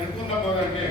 పరిపూర్ణ బోధ అంటే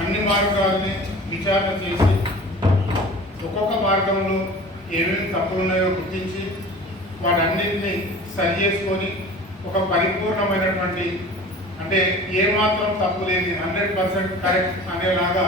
అన్ని మార్గాలని విచారణ చేసి ఒక్కొక్క మార్గంలో ఏమేమి తప్పులు ఉన్నాయో గుర్తించి వాటన్నింటినీ సరి చేసుకొని ఒక పరిపూర్ణమైనటువంటి అంటే ఏమాత్రం తప్పు లేని 100% కరెక్ట్ అనేలాగా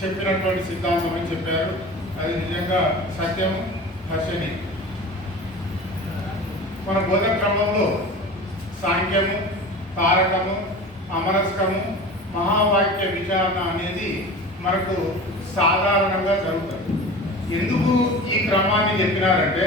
చెప్పినటువంటి సిద్ధాంతం అని చెప్పారు. అది నిజంగా సత్యము హర్షణి. మన బోధ క్రమంలో సాంఖ్యము, తారకము, అమరస్కము, మహావాక్య విచారణ అనేది మనకు సాధారణంగా జరుగుతుంది. ఎందుకు ఈ క్రమాన్ని చెప్పినారంటే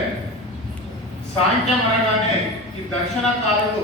సాంఖ్యం అనగానే ఈ దర్శనకారులు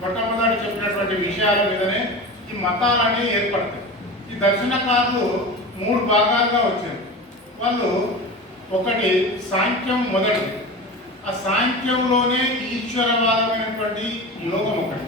మొట్టమొదటి చెప్పినటువంటి విషయాల మీదనే ఈ మతాలన్నీ ఏర్పడతాయి. ఈ దర్శనకారులు 3 భాగాలుగా వచ్చారు. వాళ్ళు ఒకటి సాంఖ్యం మొదటిది. ఆ సాంఖ్యంలోనే ఈశ్వరవాదమైనటువంటి యోగం ఒకటి.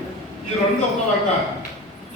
ఈ 2 ఒక వర్గాలు.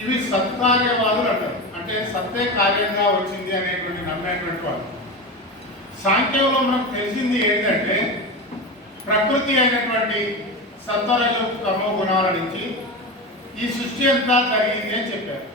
ఇవి సత్కార్యవాదులు అంటారు. అంటే సత్తే కార్యంగా వచ్చింది అనేటువంటి నమ్మేటువంటి వాళ్ళు. సాంఖ్యంలో మనకు తెలిసింది ఏంటంటే ప్రకృతి అయినటువంటి సత్వరజ తమో గుణాల నుంచి ఈ సృష్టి అంతా జరిగింది అని చెప్పారు.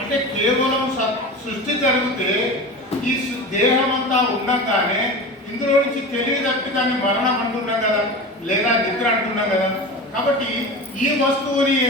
అంటే కేవలం సృష్టి జరిగితే ఈ దేహం అంతా ఉండగానే ఇందులో నుంచి తెలివి తప్పి దాన్ని మరణం అంటున్నాం కదా, లేదా నిద్ర అంటున్నాం కదా. కాబట్టి ఈ వస్తువుని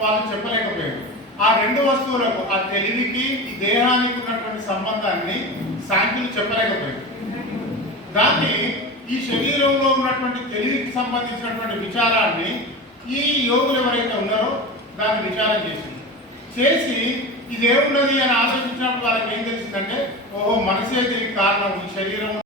వాళ్ళు చెప్పలేకపోయారు. ఆ 2 వస్తువులకు ఆ తెలివికి ఈ దేహానికి ఉన్నటువంటి సంబంధాన్ని సాంఖ్యులు చెప్పలేకపోయారు. దాన్ని ఈ శరీరంలో ఉన్నటువంటి తెలివికి సంబంధించినటువంటి విచారాన్ని ఈ యోగులు ఎవరైతే ఉన్నారో దాన్ని విచారం చేసి ఇదేమున్నది అని ఆలోచించినప్పుడు వాళ్ళకి ఏం తెలిసిందంటే ఓహో మనసే దీనికి కారణం, ఈ శరీరం